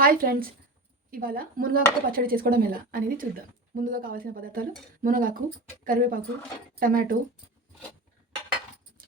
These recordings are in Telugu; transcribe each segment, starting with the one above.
హాయ్ ఫ్రెండ్స్, ఇవాళ మునగాకుతో పచ్చడి చేసుకోవడం ఎలా అనేది చూద్దాం. ముందుగా కావాల్సిన పదార్థాలు: మునగాకు, కరివేపాకు, టమాటో,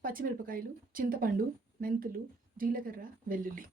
పచ్చిమిరపకాయలు, చింతపండు, మెంతులు, జీలకర్ర, వెల్లుల్లి.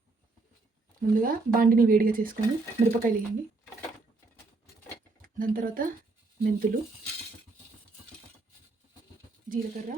ముందుగా బాండిని వేడిగా చేసుకొని మిరపకాయలు వేయండి. దాని తర్వాత మెంతులు, జీలకర్ర,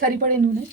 సరిపడే నూనె,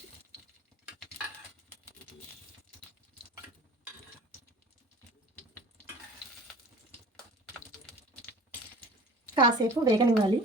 కాసేపు వేగనివ్వాలి.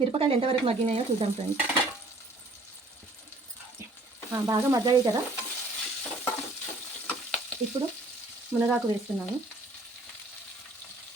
మిరపకాయలు ఎంతవరకు మగ్గినాయో చూద్దాం ఫ్రెండ్స్. బాగా మగ్గాయి కదా. ఇప్పుడు మునగాకు వేస్తున్నాను.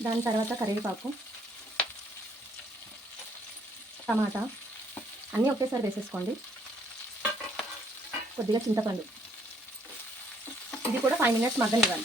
దాని తర్వాత కరివేపాకు, టమాటా అన్నీ ఒకేసారి వేసేసుకోండి. కొద్దిగా చింతపండు, ఇది కూడా 5 మినిట్స్ మగ్గనివ్వాలి.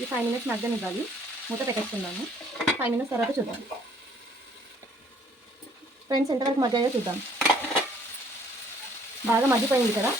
ఈ 5 మినిట్స్ మగ్గనివ్వాలి. మూత పెట్టేసుకుందాము. 5 మినిట్స్ తర్వాత చూద్దాం ఫ్రెండ్స్, ఎంతవరకు మగ్గాయో చూద్దాం. బాగా మగ్గిపోయింది కదా.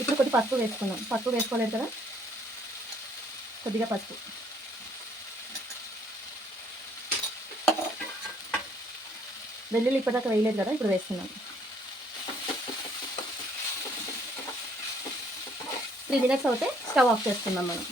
ఇప్పుడు కొద్ది పసుపు వేసుకుందాం. పసుపు వేసుకోలేదు కదా, కొద్దిగా పసుపు. వెల్లుల్లి ఇప్పటిదాకా వేయలేదు కదా, ఇప్పుడు వేస్తున్నాం. 3 మినిట్స్ అవుతే స్టవ్ ఆఫ్ చేసుకుందాం మనం.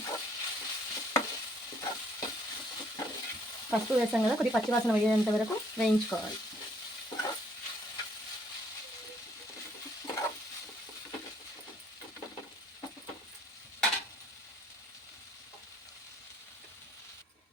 పసుపు వేసాం కదా, కొద్ది పచ్చివాసన వేయేంత వరకు వేయించుకోవాలి.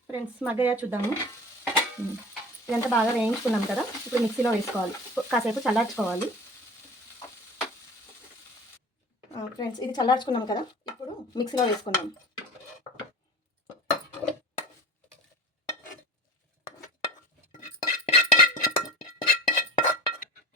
ఫ్రెండ్స్, మగ్గయ్యా చూద్దాము. ఇదంతా బాగా వేయించుకున్నాం కదా, ఇప్పుడు మిక్సీలో వేసుకోవాలి. కాసేపు చల్లార్చుకోవాలి. ఫ్రెండ్స్, ఇది చల్లార్చుకున్నాం కదా, ఇప్పుడు మిక్సీలో వేసుకున్నాం.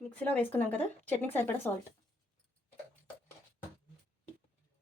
మిక్సీలో వేసుకున్నాం కదా, చట్నీకి సరిపడా సాల్ట్.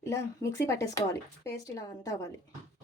ఇలా మిక్సీ పట్టేసుకోవాలి. పేస్ట్ ఇలా అంతా అవ్వాలి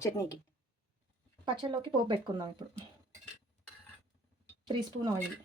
చట్నీకి. పచ్చళ్ళలోకి పోపు పెట్టుకుందాం. ఇప్పుడు 3 స్పూన్ ఆయిల్,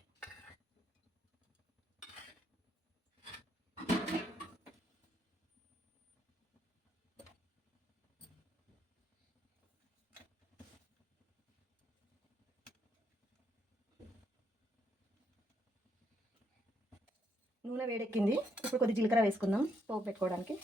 నూనె వేడెక్కింది. ఇప్పుడు కొద్ది జీలకర్ర వేసుకుందాం పోపు పెట్టుకోవడానికి.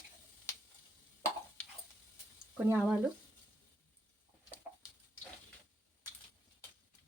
కొన్ని ఆవాలు,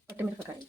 పచ్చిమిరపకాయలు.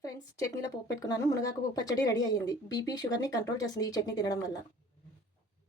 ఫ్రెండ్స్, చట్నీలో పోపు పెట్టుకున్నాను. మునగాకు పచ్చడి రెడీ అయ్యింది. బీపీ, షుగర్ని కంట్రోల్ చేస్తుంది ఈ చట్నీ తినడం వల్ల.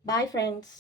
Boy friends.